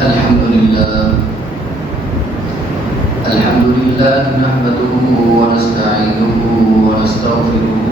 الحمد لله نحمده ونستعينه ونستغفره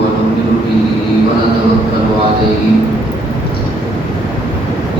ونؤمن به ونتوكل عليه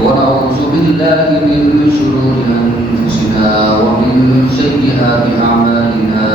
ونعوذ بالله من شرور أنفسنا ومن سيئات أعمالنا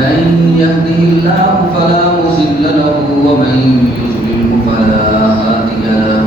من يهده الله فلا مضل له ومن يضلل فلا هادي له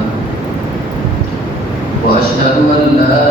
وأشهد أن لا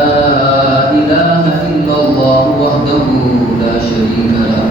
إله إلا الله وحده لا شريك له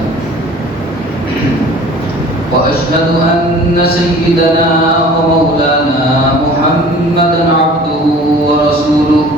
وأشهد أن سيدنا ومولانا محمدا عبده ورسوله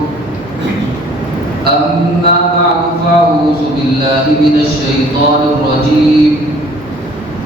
أما بعد فأعوذ بالله من الشيطان الرجيم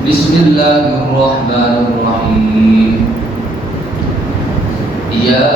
بسم الله الرحمن الرحيم يا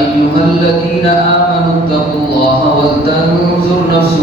أيها الذين آمنوا اتقوا الله ولتنظر نفس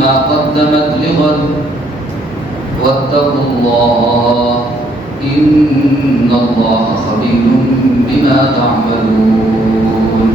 ما قدمت لغد واتقوا الله إن الله خبير بما تعملون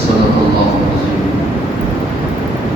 صدق الله العظيم.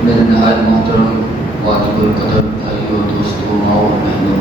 میرے نہایت محترم واجب القدر بھائیوں دوستوں ماؤں اور بہنوں،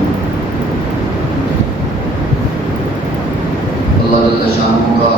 اللہ جل شانہ کا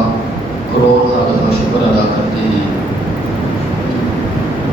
کروڑ حمد و شکر ادا کرتے ہیں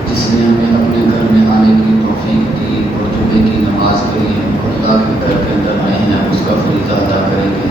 جس نے ہمیں اپنے گھر میں آنے کی توفیق دی اور جمعے کی نماز پڑھی ہے اور اللہ کے گھر کے اندر آئے ہیں، اس کا فریضہ ادا کریں گے۔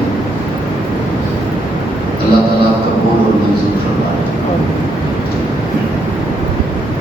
اللہ تعالیٰ قبول اور منظور فرمائے۔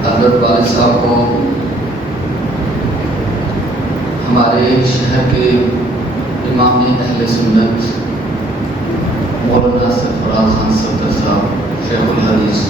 حضرت والد صاحب کو ہمارے شہر کے امام اہل سنت مولانا سرفراز خان صدر صاحب شیخ الحدیث،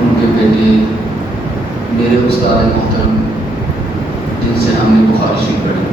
ان کے بیٹے میرے استاد محترم جن سے ہم نے بخاری شریف پڑھی،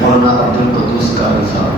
مولانا عبدالقدوس قاری صاحب،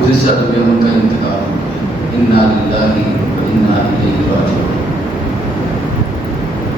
گزشتہ جمعے ان کا انتقال ہو گیا۔ انا للہ و انا الیہ راجعون۔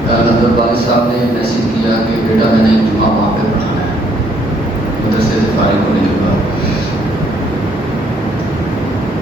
حضرت والد صاحب نے میسیج کیا کہ بیٹا میں نے جمعہ وہاں پہ پڑھانا ہے مدرسے سے فارغ ہونے کے بعد۔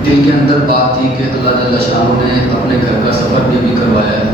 دل کے اندر بات تھی کہ اللہ جل شانہ نے اپنے گھر کا سفر بھی کروایا ہے،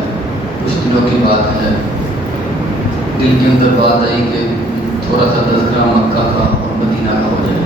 کچھ دنوں کی بات ہے، دل کے اندر بات آئی کہ تھوڑا سا تذکرہ مکہ کا اور مدینہ کا ہو جائے،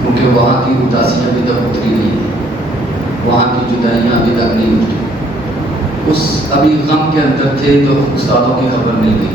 کیونکہ وہاں کی اداسیاں ابھی تک اتری نہیں ہیں، وہاں کی جدائیاں ابھی تک نہیں اتری، اس ابھی غم کے اندر تھے جو استادوں کی خبر مل گئی،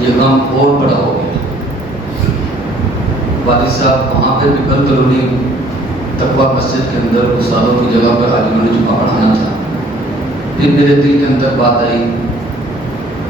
یہ غم اور بڑا ہو گیا۔ والد صاحب وہاں پہ پیپل کالونی تقویٰ مسجد کے اندر استادوں کی جگہ پر آج انہوں نے جمعہ پڑھانا تھا۔ پھر میرے دل کے اندر بات آئی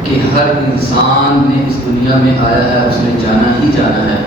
کہ ہر انسان نے اس دنیا میں آیا ہے، اس نے جانا ہی جانا ہے،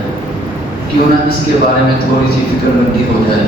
کیوں نہ اس کے بارے میں تھوڑی سی فکر مندی ہو جائے،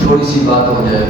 تھوڑی سی بات ہو جائے،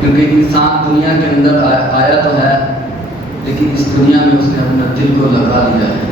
کیونکہ انسان دنیا کے اندر آیا تو ہے، لیکن اس دنیا میں اس نے اپنا دل کو لگا لیا ہے۔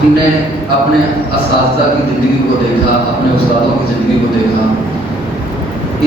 ہم نے اپنے اساتذہ کی زندگی کو دیکھا، اپنے استادوں کی زندگی کو دیکھا،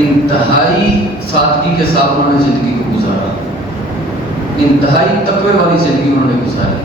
انتہائی سادگی کے ساتھ انہوں نے زندگی کو گزارا، انتہائی تقوی والی زندگی انہوں نے گزاری۔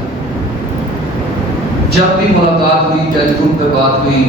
جب بھی ملاقات ہوئی، ٹیلی فون پہ بات ہوئی،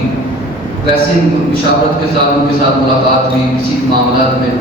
ویسے مشاورت کے ساتھ ان کے ساتھ ملاقات ہوئی، کسی معاملات میں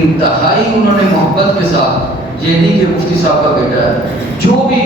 انتہائی انہوں نے محبت کے ساتھ، یہ نہیں کہ مفتی صاحب کا بیٹا ہے، جو بھی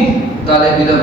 طالب علم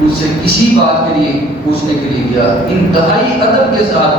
ان سے کسی بات کے لیے پوچھنے کے لیے گیا، انتہائی ادب کے ساتھ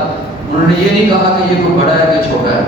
انہوں نے یہ نہیں کہا کہ یہ کوئی بڑا ہے کہ چھوٹا ہے۔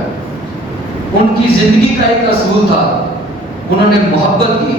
ان کی زندگی کا ایک اصول تھا، انہوں نے محبت کی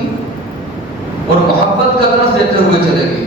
اور محبت کا درس دیتے ہوئے چلے گئے۔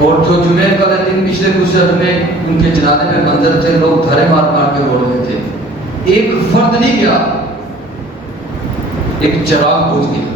اور جو جمعے والے دن پچھلے کچھ میں ان کے جنازے میں منظر تھے، لوگ دھرے مار مار کے رو رہے تھے، ایک فرد نہیں گیا، ایک چراغ بجھ گیا۔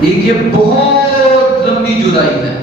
ایک یہ بہت لمبی جدائی ہے،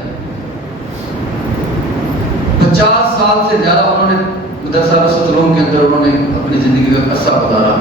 50 سال سے زیادہ انہوں نے مدرسہ رسول علوم کے اندر انہوں نے اپنی زندگی کا عرصہ گزارا،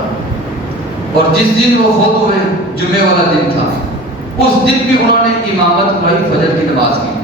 اور جس دن وہ فوت ہوئے جمعے والا دن تھا، اس دن بھی انہوں نے امامت پڑھائی، فجر کی نماز کی،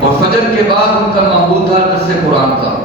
اور فجر کے بعد ان کا معمول تھا درس قرآن کا۔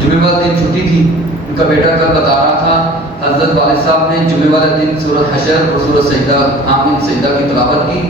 جمعے والے دن چھٹی تھی، ان کا بیٹا کل بتا رہا تھا حضرت والد صاحب نے جمعے والے دن سورۃ حشر اور سورۃ سجدہ آمین سجدہ کی تلاوت کی،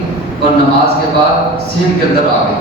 اور نماز کے بعد سین کے اندر آ گئے،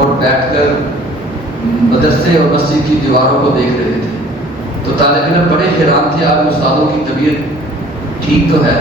اور بیٹھ کر مدرسے اور مسجد کی دیواروں کو دیکھ رہے تھے. تو طالب علم بڑے حیران تھے، آپ استادوں کی طبیعت ٹھیک تو ہے.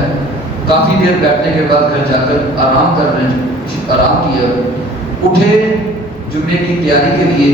کافی دیر بیٹھنے کے بعد گھر جا کر آرام کیا، اٹھے جمعے کی تیاری کے لیے.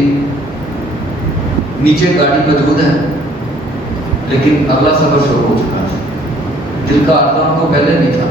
نیچے گاڑی موجود ہے لیکن اگلا سفر شروع ہو چکا تھا. دل کا آٹھا ان کو پہلے نہیں تھا.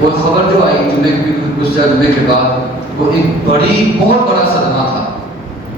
وہ خبر جو آئی جمعے کے بعد، وہ ایک بہت بڑا صدمہ تھا،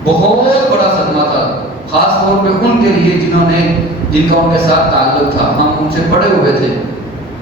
بہت بڑا صدمہ تھا، خاص طور پہ ان کے لیے جن کا ان کے ساتھ تعلق تھا. ہم ان سے پڑے ہوئے تھے.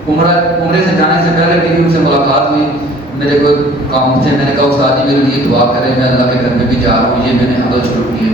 عمرے سے جانے سے پہلے میری ان سے ملاقات ہوئی. میرے کوئی کام تھے، میں نے کہا استاد جی میرے لیے دعا کریں، میں اللہ کے گھر میں بھی جا رہا ہوں، یہ میں نے عمل شروع کیے.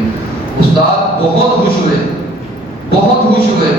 استاد بہت خوش ہوئے، بہت خوش ہوئے.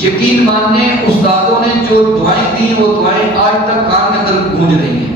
یقین ماننے استادوں نے جو دعائیں دی وہ دعائیں آج تک کان کے اندر گونج رہی ہیں.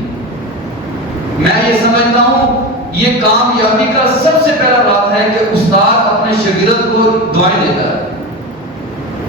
میں یہ سمجھتا ہوں یہ کامیابی کا سب سے پہلا بات ہے کہ استاد اپنے شاگرد کو دعائیں دیتا ہے.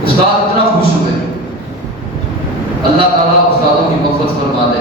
استاد اتنا خوش ہوئے. اللہ تعالیٰ استادوں کی مغفرت فرما دے.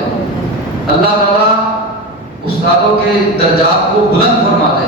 اللہ تعالیٰ استادوں کے درجات کو بلند فرما دے.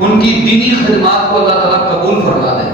ان کی دینی خدمات کو اللہ تعالیٰ قبول فرما دے.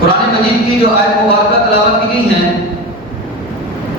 قرآن مجید کی جو آیت مبارکہ تلاوت کی گئی ہیں،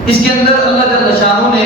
اس کے اندر اللہ جل شانہ نے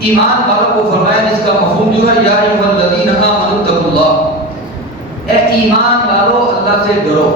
ایمان والوں کو فرمایا، جس کا مفہوم جو ہے یا ایھا الذین آمنوا اتقوا اللہ، اے ایمان والو اللہ سے ڈرو.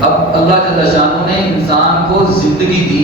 اب اللہ جل شانہ نے انسان کو زندگی دی.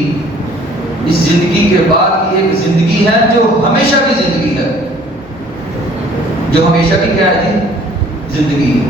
اس زندگی کے بعد کی ایک زندگی ہے جو ہمیشہ کی زندگی ہے. جو ہمیشہ کی کیا ہے جی؟ زندگی.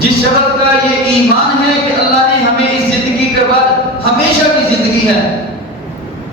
جس شخص کا یہ ایمان ہے کہ اللہ نے ہمیں اس زندگی کے بعد ہمیشہ کی زندگی ہے،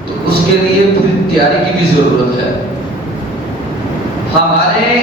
تو اس کے لیے پھر تیاری کی بھی ضرورت ہے. ہمارے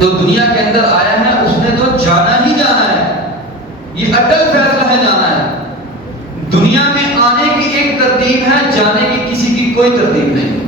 جو دنیا کے اندر آیا ہے اس نے تو جانا ہی جانا ہے. یہ اٹل فیصلہ ہے، جانا ہے. دنیا میں آنے کی ایک ترتیب ہے، جانے کی کسی کی کوئی ترتیب نہیں.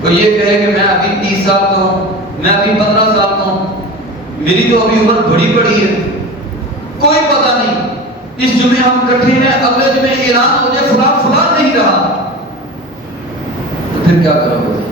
کوئی یہ کہے کہ میں ابھی 30 سال کا ہوں، میں ابھی 15 سال کا ہوں، میری تو ابھی عمر بڑی بڑی ہے، کوئی پتہ نہیں. اس جمعے ہم اکٹھے ہیں، اگلے جمعے اعلان ہو جائے فلان نہیں رہا، تو پھر کیا کرو گے؟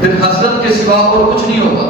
پھر حسرت کے سوا اور کچھ نہیں ہوگا.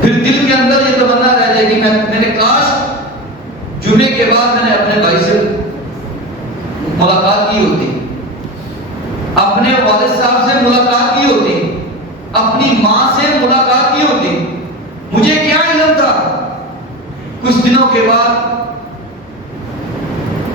پھر دل کے اندر یہ تمنا رہ جائے گی میں نے کاش جمعے کے بعد میں نے اپنے بھائی سے ملاقات کی ہوتی، اپنے والد صاحب سے ملاقات کی ہوتی، اپنی ماں سے ملاقات کی ہوتی. مجھے کیا علم تھا کچھ دنوں کے بعد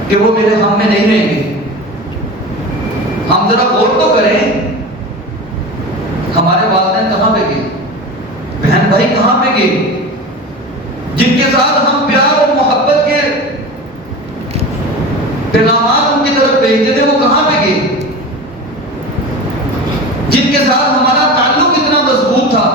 کہ وہ میرے ہم میں نہیں رہیں گے. ہم ذرا غور تو کریں، ہمارے والدین کہاں پہ گئے، بہن بھائی کہاں پہ گئے، جن کے ساتھ ہم پیار اور محبت کے پیغامات ان کی طرف بھیجتے تھے وہ کہاں پہ گئے، جن کے ساتھ ہمارا تعلق اتنا مضبوط تھا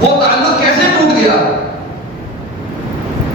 وہ تعلق کیسے ٹوٹ گیا.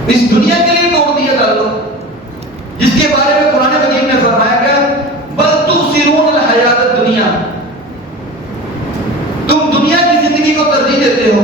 اس دنیا کے لیے توڑ دیا تعلق، جس کے بارے میں قرآن مجید نے فرمایا کہ بل تؤثرون الحیات الدنیا، تم دنیا کی زندگی کو ترجیح دیتے ہو،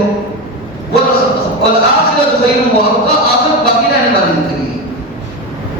والآخرۃ خیر وابقیٰ، آخرت باقی رہنے والی زندگی ہے،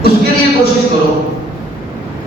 اس کے لیے کوشش کرو.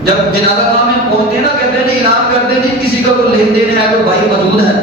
جب جنازہ گاہ میں پہنچتے ہیں نا، کہتے ہیں اعلان کرتے ہیں کسی کا کوئی لین دین ہے تو بھائی موجود ہے،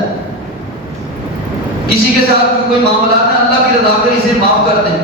کسی کے ساتھ کوئی معاملات ہے اللہ کی رضا کر اسے معاف کر دیں.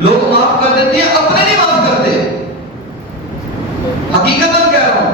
لوگ معاف کر دیتے ہیں، اپنے نہیں معاف کرتے. حقیقت میں کہہ رہا ہوں،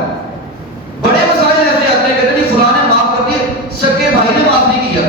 بڑے مسائل ایسے آتے ہیں کہتے ہیں فلاں نے معاف کر دیا، سکے بھائی نے معاف نہیں کیا.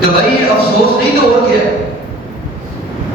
تو بھائی افسوس نہیں تو اور کیا.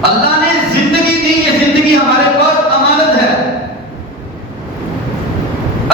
اللہ نے زندگی دی، یہ زندگی ہمارے پاس امانت ہے.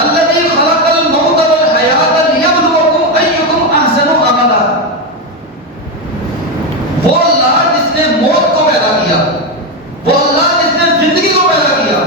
الذی خلق الموت والحیات لیبلوکم ایکم احسن عملا، وہ اللہ جس نے موت کو پیدا کیا، وہ اللہ جس نے زندگی کو پیدا کیا،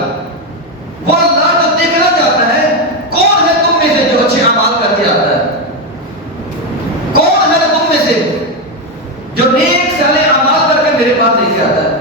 وہ اللہ جو دیکھنا چاہتا ہے کون ہے تم میں سے جو اچھے اعمال کر کے آتا ہے، کون ہے تم میں سے جو نیک صالح اعمال کر کے میرے پاس لے کے آتا ہے.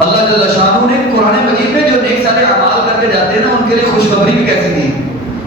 اللہ جل شانہ نے قرآن مجید میں جو نیک صالح اعمال کر کے جاتے ہیں نا، ان کے لیے خوشخبری بھی کیسی دی،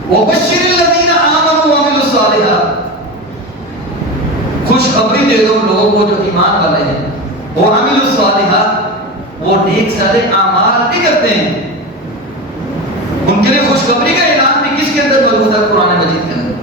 وَبَشِّرِ الَّذِينَ آمَنُوا وَعَمِلُوا الصَّالِحَاتِ، خوشخبری دے دو لوگوں کو جو ایمان والے ہیں، وَعَمِلُوا الصَّالِحَاتِ، وہ نیک صالح اعمال بھی کرتے ہیں، ان کے لیے خوشخبری کا اعلان بھی کس کے اندر موجود ہے؟ قرآن مجید کے اندر۔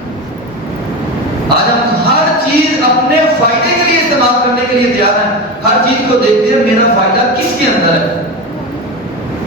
آج ہم ہر چیز اپنے فائدے کے لیے استعمال کرنے کے لیے تیار ہیں، ہر چیز کو دیکھتے ہیں میرا فائدہ کس کے اندر ہے۔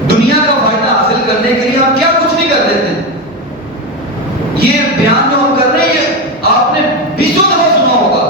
دنیا کا فائدہ حاصل کرنے کے لیے ہم کیا کچھ نہیں کر دیتے ہیں۔ یہ بیان جو ہم کر رہے ہیں یہ آپ نے 20 دفعہ سنا ہوگا،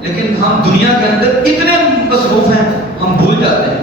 لیکن ہم دنیا کے اندر اتنے مصروف ہیں ہم بھول جاتے ہیں،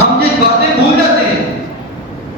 ہم یہ باتیں بھول جاتے ہیں۔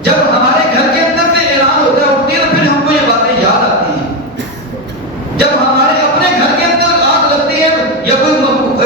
جب ہمارے گھر کے اندر سے اعلان ہوتا ہے اٹھتی ہے تو پھر ہم کو یہ باتیں یاد آتی ہیں۔ جب ہمارے اپنے گھر کے اندر آگ لگتی ہے یا کوئی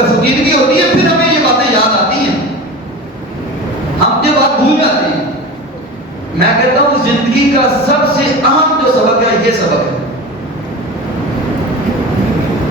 فقیدگی ہوتی ہے پھر ہمیں یہ باتیں یاد آتی ہیں، ہم یہ بات بھول جاتے ہیں۔ میں کہتا ہوں زندگی کا سب سے اہم جو سبق ہے یہ سبق ہے،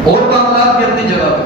اور معاملات بھی اپنی جگہ پہ۔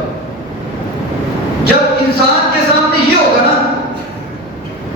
جب انسان کے سامنے یہ ہوگا نا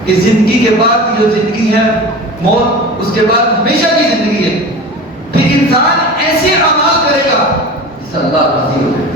کہ زندگی کے بعد کی جو زندگی ہے موت، اس کے بعد ہمیشہ کی زندگی ہے، پھر انسان ایسے اعمال کرے گا جس سے اللہ راضی ہو جائے،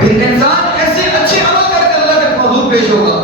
پھر انسان ایسے اچھے عمل کر کے اللہ کے حضور پیش ہوگا،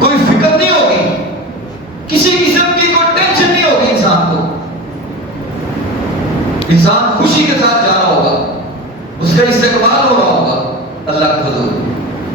کوئی فکر نہیں ہوگی، کسی قسم کی کوئی ٹینشن نہیں ہوگی انسان کو، انسان خوشی کے ساتھ جا رہا ہوگا، اس کا استقبال ہو رہا ہوگا اللہ کے حضور۔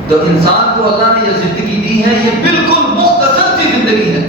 تو انسان کو اللہ نے یہ زندگی دی ہے یہ بالکل مختصر سی زندگی ہے،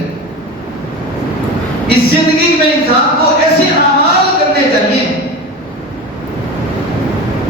اس زندگی میں انسان کو ایسے اعمال کرنے چاہیے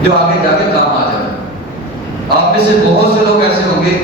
جو آگے جا کے کام آ جائے۔ آپ میں سے بہت سے لوگ ایسے ہوں گے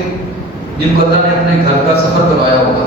جن کو اللہ نے اپنے گھر کا سفر کروایا ہوگا،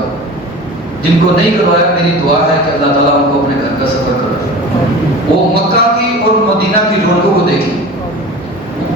جن کو نہیں کروایا میری دعا ہے کہ اللہ تعالیٰ ان کو اپنے گھر کا سفر کرائے، وہ مکہ کی اور مدینہ کی رونقوں کو دیکھیں،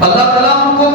اللہ تعالیٰ ان کو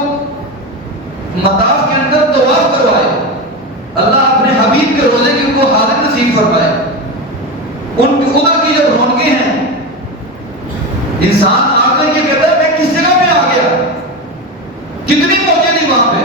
مطاف کے اندر طواف کروائے، اللہ اپنے حبیب کے روزے کی ان کو حاضر نصیب فرمائے، ان کی ادھر کی جب رونقیں ہیں انسان آ کر یہ کہتا ہے میں کس جگہ پہ آ گیا، کتنی موجیں تھی وہاں پہ،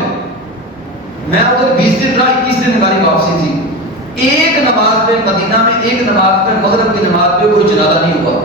میں ادھر 20 دن رہا، 21 دن ہماری واپسی تھی، ایک نماز پہ مدینہ میں ایک نماز پہ مغرب کی نماز پہ کوئی جنازہ نہیں ہوا،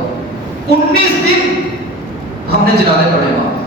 19 دن ہم نے جنازے پڑھے وہاں،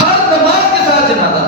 ہر نماز کے ساتھ جنازہ،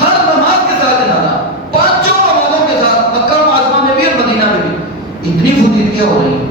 ہر نماز کے ساتھ جنازہ، 5 نمازوں کے ساتھ، مکہ معظمہ میں بھی اور مدینہ میں بھی۔ اتنی فضیلتیں ہو رہی ہیں،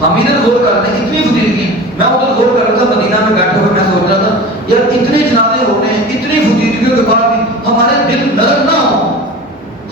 ہم ادھر غور کر رہے ہیں اتنی فضیلتیں، میں ادھر غور کر رہا تھا مدینہ میں بیٹھے ہوئے، میں سوچ رہا تھا یار اتنے جنازے ہونے ہیں، اتنی فضیلتوں کے بعد بھی ہمارے دل نرم نہ ہو،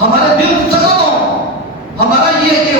ہمارے دل سخت ہو، ہمارا یہ کہ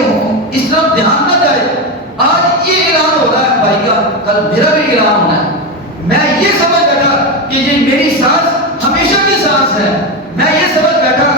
اس طرف دھیان نہ جائے۔ آج یہ اعلان ہو رہا ہے بھائی کا، کل میرا بھی اعلان ہونا ہے، میں یہ سمجھ بیٹھا کہ یہ میری سانس ہمیشہ کی سانس ہے، میں یہ سمجھ بیٹھا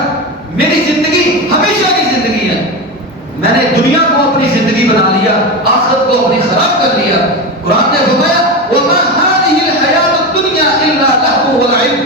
میری زندگی ہمیشہ کی زندگی ہے، میں نے دنیا کو اپنی زندگی بنا لیا، آخرت کو اپنی خراب کر لیا۔ قرآن نے فرمایا وَمَا هَٰذِهِ الْحَيَاةُ الدُّنْيَا إِلَّا لَهْوٌ وَلَعِبٌ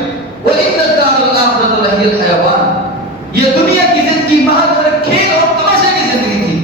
وَإِنَّ الدَّارَ الْآخِرَةَ لَهِيَ الْحَيَوَانُ، یہ دنیا کی زندگی محض کھیل اور تماشے کی زندگی تھی۔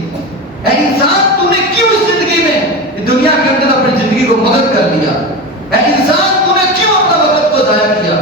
اے انسان تو نے کیوں اس زندگی میں دنیا کے اندر اپنی زندگی کو مغرب کر لیا؟ اے انسان تو نے کیوں اپنا وقت کو ضائع کیا؟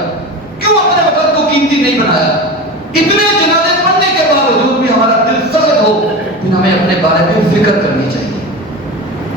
کیوں اپنے وقت کو قیمتی نہیں بنایا؟ اتنے جنازے پڑھنے کے باوجود بھی ہمارا دل سخت ہو، پھر ہمیں اپنے بارے میں فکر کرنی چاہیے،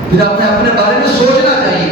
پھر اپنے بارے میں سوچنا چاہیے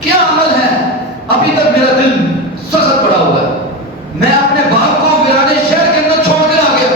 کیا عمل ہے ابھی تک میرا دل سخت پڑا ہوا ہے۔ میں اپنے باپ کو ویرانے شہر کے اندر چھوڑ کر آ گیا،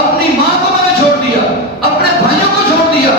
اپنی ماں کو میں نے چھوڑ دیا، اپنے بھائیوں کو چھوڑ دیا،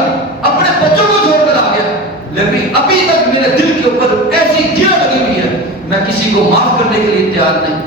اپنے بچوں کو چھوڑ کر آ گیا، لیکن ابھی تک میرے دل کے اوپر ایسی گیرا لگی ہوئی ہے، میں کسی کو معاف کرنے کے لیے تیار نہیں،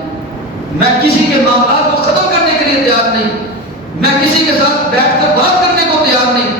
میں کسی کے معاملات کو ختم کرنے کے لیے تیار نہیں، میں کسی کے ساتھ بیٹھ کر بات کرنے کو تیار نہیں،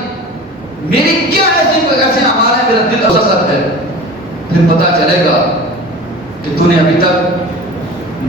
میری کیا ایسے اعمال ہے، میرا دل سخت ہے۔ پھر پتا چلے گا کہ تو نے ابھی تک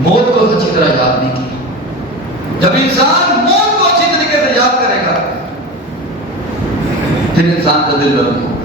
موت کو اچھی طرح یاد نہیں کی۔ جب انسان موت کو اچھی طریقے سے یاد کرے گا پھر انسان کا دل نرم ہوگا،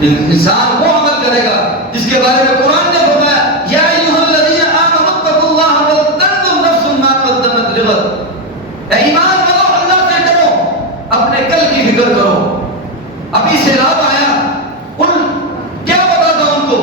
انسان وہ عمل کرے گا جس کے بارے میں قرآن نے فرمایا یا ایھا الذین آمنوا اتقوا اللہ ولتنظر نفس ما قدمت لغد، اے ایمان والو اللہ سے ڈرو، اپنے کل کی فکر کرو۔ ابھی سیلاب آیا، کیا پتا تھا ان کو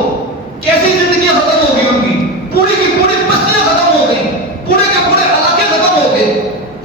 کیسی زندگی ختم ہوگی، ان کی پوری کی پوری بستیاں ختم ہو گئی، پورے کے پورے علاقے ختم ہو گئے۔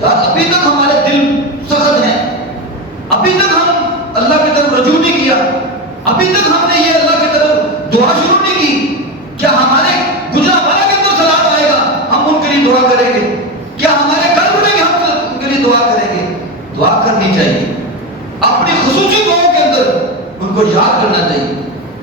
یار ابھی تک ہمارے دل سخت ہیں، ابھی تک ہم اللہ کی طرف رجوع نہیں کیا، ابھی تک ہم نے یہ اللہ کی طرف دعا شروع نہیں کی،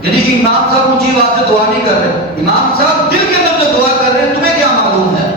یعنی کہ امام صاحب اونچی آواز سے دعا نہیں کر رہے، امام صاحب دل کے اندر جو دعا کر رہے ہیں تمہیں کیا معلوم ہے؟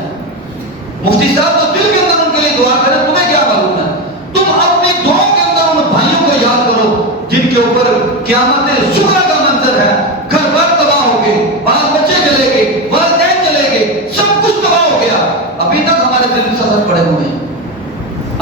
مفتی صاحب تو دل کے اندر ان کے لیے دعا کر رہے ہیں، تمہیں کیا معلوم ہے؟ تم اپنی دعاؤں کے اندر ان بھائیوں کو یاد کرو جن کے اوپر قیامت صغریٰ کا منظر ہے، گھر بار تباہ ہو گئے، بال بچے چلے گئے، والدین چلے گئے، سب کچھ تباہ ہو گیا، ابھی تک ہمارے دل سخت پڑے ہوئے ہیں،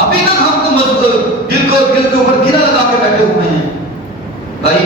ابھی تک ہم کو دل کے اوپر گرا لگا کے بیٹھے ہوئے ہیں۔ بھائی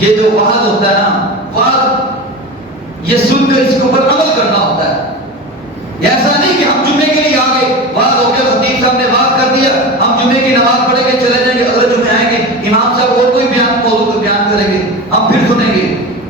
یہ جو وعظ ہوتا ہے نا، وعظ یہ سن کر اس کے اوپر عمل کرنا ہوتا ہے۔ ایسا نہیں کہ ہم جمعے کے لیے آ گئے، وعظ ہو گیا، خطیب صاحب نے وعظ کر دیا، ہم جمعے کی نماز پڑھیں گے چلے جائیں گے، اگلے جمعے آئیں گے امام صاحب اور کوئی موضوع پہ بیان کریں گے، ہم پھر سنیں گے۔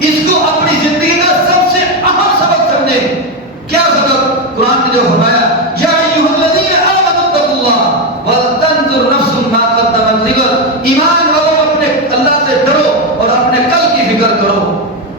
اس کو اپنی زندگی کا سب سے اہم سبق سمجھیں۔ کیا سبق؟ قرآن نے جو فرمایا یا ایھا الذین آمنوا اتقوا اللہ ولتنظر نفس ما قدمت لغد، ایمان والو اپنے اللہ سے ڈرو اور اپنے کل کی فکر کرو۔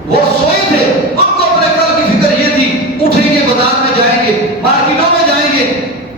وہ سوئے تھے، ان کو اپنے کل کی فکر یہ تھی، اٹھیں گے بازار میں جائیں گے، مارکیٹوں میں جائیں گے،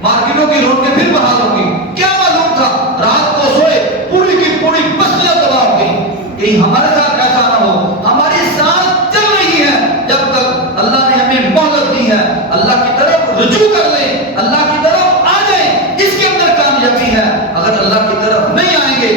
مارکیٹوں کی رونقیں پھر بحال ہوں گی۔ کیا معلوم تھا؟ رات کو سوئے، پوری کی پوری بستیاں تباہ ہو گئی۔ کہیں ہمارے ساتھ ایسا نہ ہو، ہماری سانس چل رہی ہے جب تک اللہ نے ہمیں مہلت دی ہے، اللہ کی طرف رجوع کر لیں، اللہ کی طرف آ جائیں، اس کے اندر کامیابی ہے۔ اگر اللہ کی طرف نہیں آئیں گے،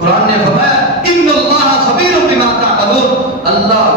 قرآن نے فرمایا ان اللہ خبیر بما تعملون، اللہ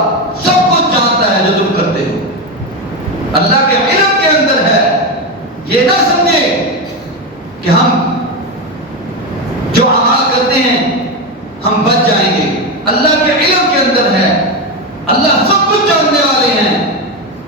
سب کچھ جانتا ہے جو تم کرتے ہو، اللہ کے علم کے اندر ہے۔ یہ نہ سمجھے کہ ہم جو اعمال کرتے ہیں ہم بچ جائیں گے، اللہ کے علم کے اندر ہے، اللہ سب کچھ جاننے والے ہیں،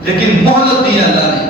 لیکن مہلت دی ہے اللہ نے۔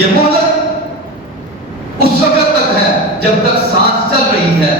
یہ مہلت اس وقت تک ہے جب تک سانس چل رہی ہے،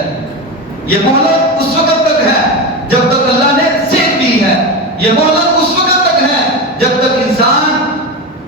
یہ مہلت اس وقت تک ہے جب تک اللہ نے صحت دی ہے، یہ مہلت اس وقت تک ہے جب تک انسان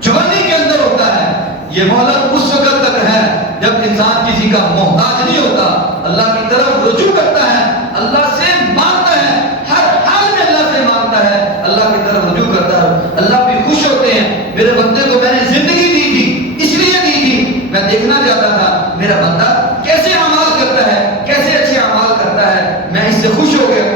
جوانی کے اندر ہوتا ہے، یہ مہلت اس وقت تک ہے جب انسان کسی کا محتاج نہیں ہوتا، اللہ کی طرف رجوع کرتا ہے، اللہ سے مانگتا ہے، ہر حال میں اللہ سے مانگتا ہے، اللہ کی طرف رجوع کرتا ہے، اللہ بھی خوش ہوتے ہیں۔ میرے بندے کو میں نے زندگی دی تھی، اس لیے دی تھی، میں دیکھنا چاہتا تھا میرا بندہ کیسے اعمال کرتا ہے، کیسے اچھے اعمال کرتا ہے، میں اس سے خوش ہو گیا۔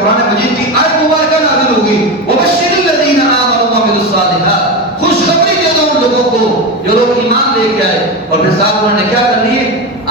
قرآن مجید کی آیت مبارکہ نازل ہوگی وبشر الذین آمنوا وعملوا الصالحات، خوشخبری دے دو ان لوگوں کو جو لوگ ایمان لے کے آئے اور پھر ساتھ انہوں نے کیا کر لیے؟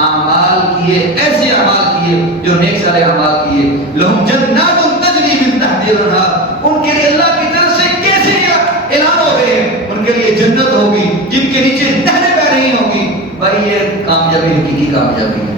اعمال کیے، ایسے اعمال کیے جو نیک سارے اعمال کیے۔ لہم جنات تجری من تحتها الانہار، ان کے لیے اللہ کی طرف سے کیسے اعلان ہو گئے ہیں، ان کے لیے جنت ہوگی جن کے نیچے نہریں بہ رہی ہوں گی۔ بھائی یہ کامیابی حقیقی کامیابی ہے،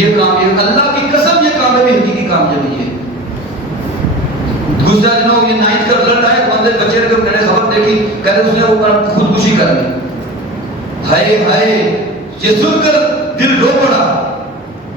یہ کامیابی اللہ کی قسم، یہ کامیابی حقیقی کامیابی ہے۔ گزشتہ دنوں یہ 9th کا رزلٹ آیا، بندے بچے نے میں نے خبر دیکھی، کہتے اس نے وہ خودکشی کر لی۔ ہائے ہائے، یہ سن کر دل رو پڑا۔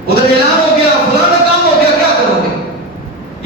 ادھر اعلان ہو گیا فلانا کام ہو گیا، کیا کرو گے؟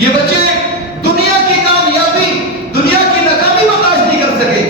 یہ بچے دنیا کی کامیابی، دنیا کی ناکامی برداشت نہیں کر سکے،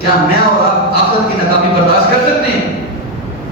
کیا میں اور آپ آخرت کی ناکامی برداشت کر سکتے ہیں؟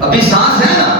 ابھی سانس ہے نا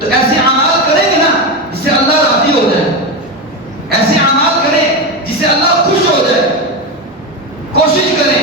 تو ایسے اعمال کریں گے نا جس سے اللہ راضی ہو جائے، ایسے اعمال کریں جس سے اللہ خوش ہو جائے۔ کوشش کریں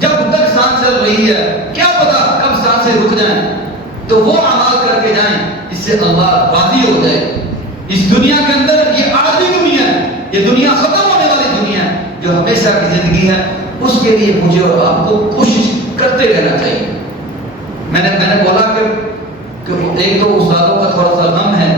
جب تک سانس چل رہی ہے، کیا پتا کب سانسیں رک جائیں، تو وہ اعمال کر کے جائیں جس سے اللہ راضی ہو جائے۔ اس دنیا کے اندر یہ عارضی دنیا ہے، یہ دنیا ختم ہونے والی دنیا ہے، جو ہمیشہ کی زندگی ہے، اس کے لیے مجھے اور آپ کو کوشش کرتے رہنا چاہیے۔ میں نے بولا کہ ایک تو استادوں کا تھوڑا سا غم ہے،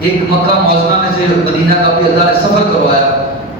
ایک مکہ معظمہ میں سے مدینہ کا بھی اللہ نے سفر کروایا،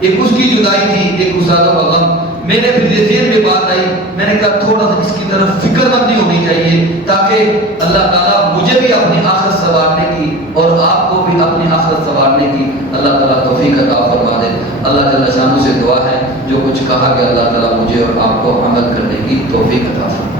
ایک اس کی جدائی تھی، ایک استادوں کا غم۔ میرے ذہن میں بات آئی، میں نے کہا تھوڑا سا اس کی طرف فکر مندی ہونی چاہیے تاکہ اللہ تعالیٰ مجھے بھی اپنی آخرت سنوارنے کی اور آپ کو بھی اپنی آخرت سنوارنے کی اللہ تعالیٰ توفیق عطا فرما دے۔ اللہ جل شانہ سے دعا ہے جو کچھ کہا کہ اللہ تعالیٰ مجھے اور آپ کو عمل کرنے کی توفیق عطا فرما۔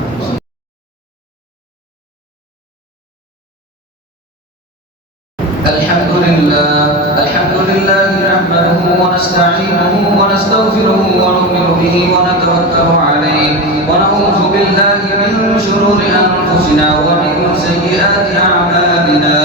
الحمد لله نحمده ونستعينه ونستغفره ونؤمن به ونتوكل عليه ونعوذ بالله من شرور أنفسنا ومن سيئات أعمالنا،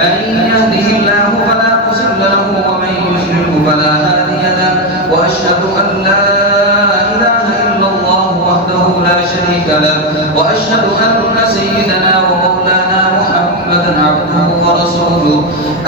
من يهده الله فلا مضل له ومن يضلل فلا هادي له، وأشهد أن لا إله إلا الله وحده لا شريك له، وأشهد أن سيدنا ومولانا محمدا عبده ورسوله،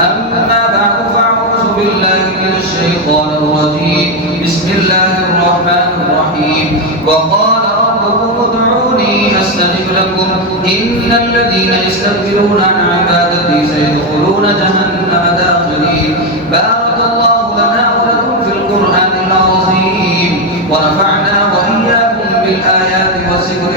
أما بعد فأعوذ بالله من الشيطان الرجيم، بسم الله الرحمن الرحيم وقال ربكم ادعوني أستجب لكم إن الذين يستكبرون عن عبادتي سيدخلون جهنم داخلين بارك الله لنا ولكم في القرآن العظيم ونفعنا وإياكم بالآيات والذكر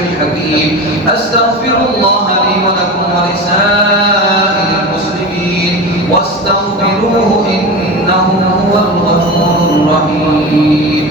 الحكيم أستغفر الله لي ولكم ولسائر المسلمين واستغفروه إنه هو الغفور الرحيم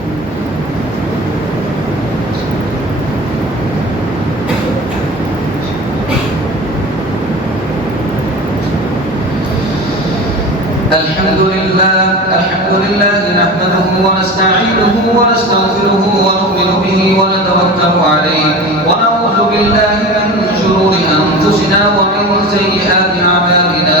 الحمد لله نحمده ونستعينه ونستغفره ونؤمن به ونتوكل عليه ونعوذ بالله من شرور أنفسنا ومن سيئات أعمالنا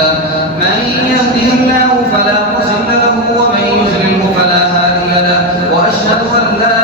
من يهده الله فلا مضل له ومن يضلل فلا هادي له وأشهد أن لا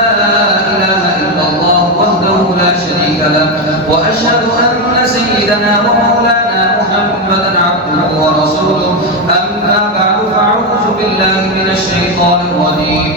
إله إلا الله وحده لا شريك له وأشهد أن سيدنا ومولانا محمدا عبده ورسوله أما بعد فأعوذ بالله من الشيطان الرجيم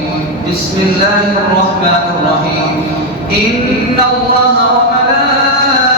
بسم الله الرحمن الرحيم إن الله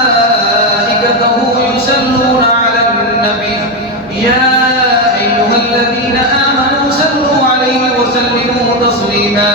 وملائكته يصلون على النبي يا أيها الذين آمنوا صلوا عليه وسلموا تسليما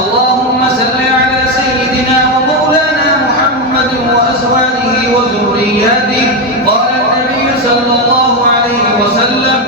اللهم صل على سيدنا ومولانا محمد وأزواجه وذرياته قال النبي صلى الله عليه وسلم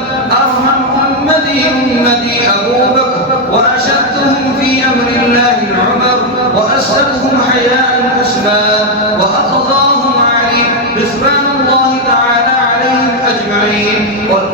أرحم أمتي أبو بكر وأشدهم في أمر الله عمر وأسلمهم حياء عثمان وأقضاهم علي رضوان الله تعالى عليهم أجمعين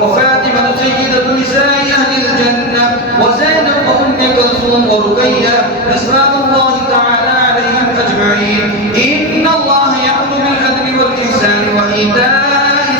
وفاطمة سيدة نساء أهل الجنة وزينب وأم كلثوم ورقية رضوان الله تعالى عليهم أجمعين إن الله يأمر بالعدل والإحسان وإيتاء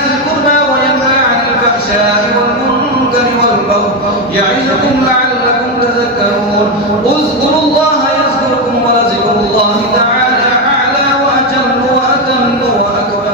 ذي القربى وينهى عن الفحشاء والمنكر والبغي يعظكم لعلكم تذكرون اذكروا الله يذكركم ولذكر الله تعالى أعلى وأجل وأتم وأكبر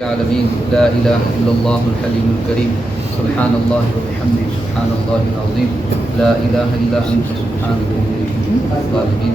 العالمين لا إله إلا الله الحليم الكريم سبحان الله وبحمده سبحان الله العظيم لا إله إلا أنت سبحانك الظالمين